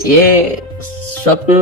ये स्वप्न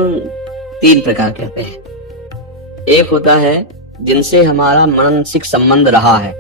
तीन प्रकार के होते हैं। एक होता है जिनसे हमारा मानसिक संबंध रहा है,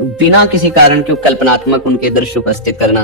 बिना किसी कारण के कल्पनात्मक उनके दृश्य उपस्थित करना।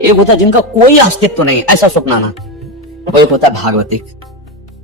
एक होता है जिनका कोई अस्तित्व नहीं, ऐसा स्वप्न आना। और एक होता है भागवतिक,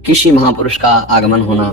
किसी महापुरुष का आगमन होना।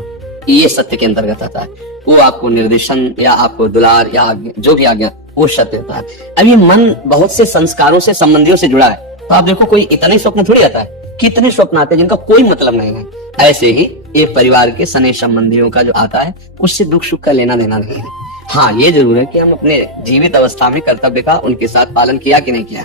ये सत्य के अंतर्गत आता है। वो आपको निर्देशन या आपको दुलार या जो भी आज्ञा, वो सत्य होता है। अब ये मन बहुत से संस्कारों से, संबंधियों से जुड़ा है, तो आप देखो कोई इतना ही स्वप्न थोड़ी आता है, कितने स्वप्न आते हैं जिनका कोई मतलब नहीं है। ऐसे ही एक परिवार के स्नेह संबंधियों का जो आता है, उससे दुख सुख का लेना देना नहीं है। हाँ, ये जरूर है कि हम अपने जीवित अवस्था में कर्तव्य का उनके साथ पालन किया कि नहीं किया।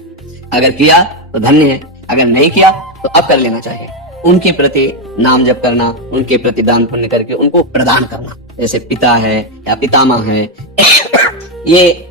अगर किया तो धन्य है, अगर नहीं किया तो अब कर लेना चाहिए। उनके प्रति नाम जप करना, उनके प्रति दान पुण्य करके उनको प्रदान करना। जैसे पिता है या पितामह है, ये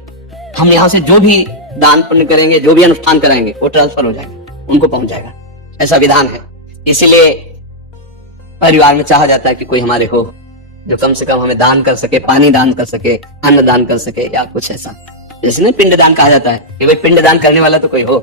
हम यहाँ से जो भी दान पुण्य करेंगे, जो भी अनुष्ठान कराएंगे, वो ट्रांसफर हो जाएगा, उनको पहुंच जाएगा। ऐसा विधान है। इसीलिए परिवार में चाहा जाता है कि कोई हमारे हो जो कम से कम हमें दान कर सके, पानी दान कर सके, अन्न दान कर सके, या कुछ ऐसा। जैसे ना पिंड दान कहा जाता है कि भाई पिंड दान करने वाला तो कोई हो।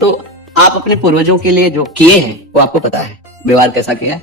तो आप अपने पूर्वजों के लिए जो किए हैं वो आपको पता है, व्यवहार कैसा किया है।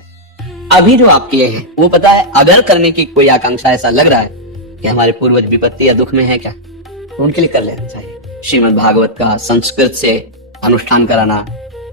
अभी जो आप किए हैं वो पता है। अगर करने की कोई आकांक्षा ऐसा लग रहा है कि हमारे पूर्वज विपत्ति या दुख में है क्या, तो उनके लिए कर लेना चाहिए। श्रीमद् भागवत का संस्कृत से अनुष्ठान कराना,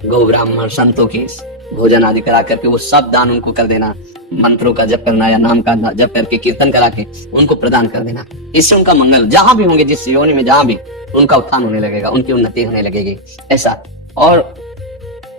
गौ ब्राह्मण संतों की भोजन आदि करा करके वो सब दान उनको कर देना, मंत्रों का जप करना या नाम का जप करके कीर्तन करा के उनको प्रदान कर देना। इससे उनका मंगल, जहां भी होंगे, जिस योनि में जहां भी, उनका उत्थान होने लगेगा, उनकी उन्नति होने लगेगी। ऐसा। और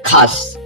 खास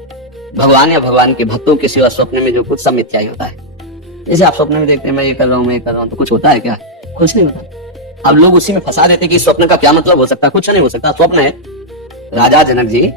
भगवान या भगवान के भक्तों के सिवा स्वप्न में जो कुछ सब मिथ्या ही होता है। जैसे आप स्वप्न में देखते हैं मैं ये कर रहा हूँ, मैं ये कर रहा हूँ, तो कुछ होता है क्या? कुछ नहीं होता। अब लोग उसी में फंसा देते कि स्वप्न का क्या मतलब हो सकता है। कुछ नहीं हो सकता, स्वप्न है। राजा जनक जी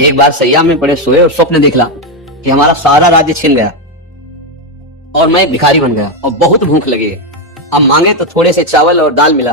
एक बार सैया में पड़े सोए और स्वप्न देखला कि हमारा सारा राज्य छीन गया और मैं भिखारी बन गया और बहुत भूख लगी। अब मांगे तो थोड़े से चावल और दाल मिला,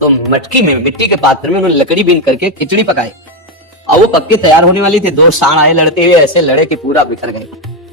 तो मटकी में, मिट्टी के पात्र में उन्होंने लकड़ी बीन करके खिचड़ी पकाई और वो पक्के तैयार होने वाली थी। दो सांड आए, लड़ते हुए ऐसे लड़े कि पूरा बिखर गए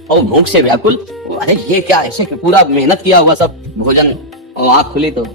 और भूख से व्याकुल। अरे ये क्या, ऐसे कि पूरा मेहनत किया हुआ सब भोजन, और आंख खुली तो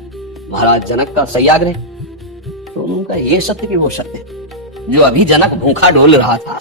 महाराज जनक का सत्याग्रह। तो उनका ये सत्य कि वो सत्य जो अभी जनक भूखा डोल रहा था,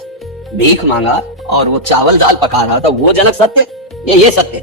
भीख मांगा और वो चावल दाल पका रहा था, वो जनक सत्य, ये सत्य।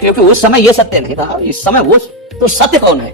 क्योंकि उस समय ये सत्य नहीं था, इस समय वो तो सत्य कौन है?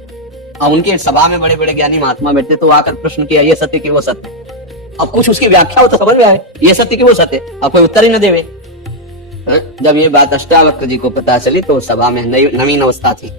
और उनके सभा में बड़े बड़े ज्ञानी महात्मा बैठते, तो आकर प्रश्न किया ये सत्य कि वो सत्य। अब कुछ उसकी व्याख्या हो तो समझ में आए, ये सत्य कि वो सत्य। अब कोई उत्तर ही न देवे। जब ये बात अष्टावक्र जी को पता चली तो सभा में नवीन अवस्था थी।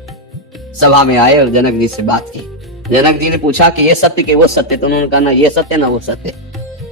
सभा में आए और जनक जी से बात की। जनक जी ने पूछा कि ये सत्य कि वो सत्य, तो उन्होंने कहा ना ये सत्य ना वो सत्य।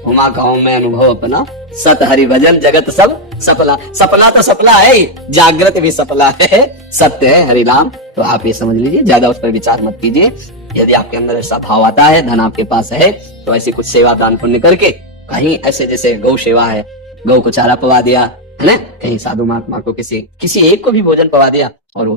उमा कहूं मैं अनुभव अपना, सत हरि भजन जगत सब सफला। सफला तो सफला है, जागृत भी सफला है, सत्य है हरि नाम। तो आप ये समझ लीजिए, ज्यादा उस पर विचार मत कीजिए। यदि आपके अंदर ऐसा भाव आता है, धन आपके पास है, तो ऐसी कुछ सेवा दान पुण्य करके, कहीं ऐसे जैसे गौ सेवा है, गौ को चारा पवा दिया है ना, कहीं साधु महात्मा को किसी एक को भी भोजन पवा दिया, और वो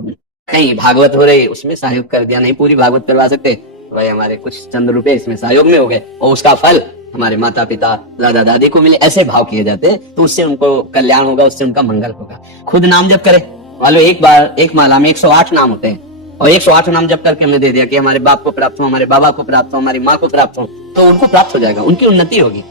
कहीं भागवत हो रही उसमें सहयोग कर दिया। नहीं पूरी भागवत करवा सकते, भाई हमारे कुछ चंद रुपए इसमें सहयोग में हो गए और उसका फल हमारे माता पिता दादा दादी को मिले, ऐसे भाव किए जाते हैं। तो उससे उनको कल्याण होगा, उससे उनका मंगल होगा। खुद नाम जप करे, मान लो एक माला में 108 नाम होते हैं, और 108 नाम जप करके हमने दे दिया कि हमारे बाप को प्राप्त हो, हमारे बाबा को प्राप्त हो, हमारी माँ को प्राप्त हो, तो उनको प्राप्त हो जाएगा, उनकी उन्नति होगी।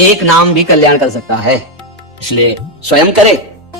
एक नाम भी कल्याण कर सकता है, इसलिए स्वयं करे,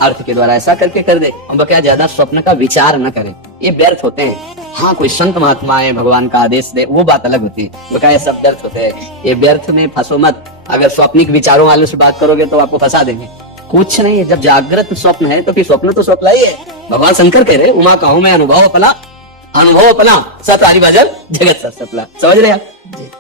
अर्थ के द्वारा ऐसा करके कर दे, और बकाया ज्यादा स्वप्न का विचार न करे, ये व्यर्थ होते हैं। हाँ, कोई संत महात्मा है, भगवान का आदेश दे, वो बात अलग होती है, बकाया सब व्यर्थ होते हैं। ये व्यर्थ में फंसो मत। अगर स्वप्निक विचारों वालों से बात करोगे तो आपको फंसा देंगे। कुछ नहीं है, जब जागृत स्वप्न है तो फिर स्वप्न तो स्वप्न ही है। भगवान शंकर कह रहे, उमा कहूं मैं अनुभव अपना, सत हरि भजन जगत सब सफला। समझ रहे आप जी?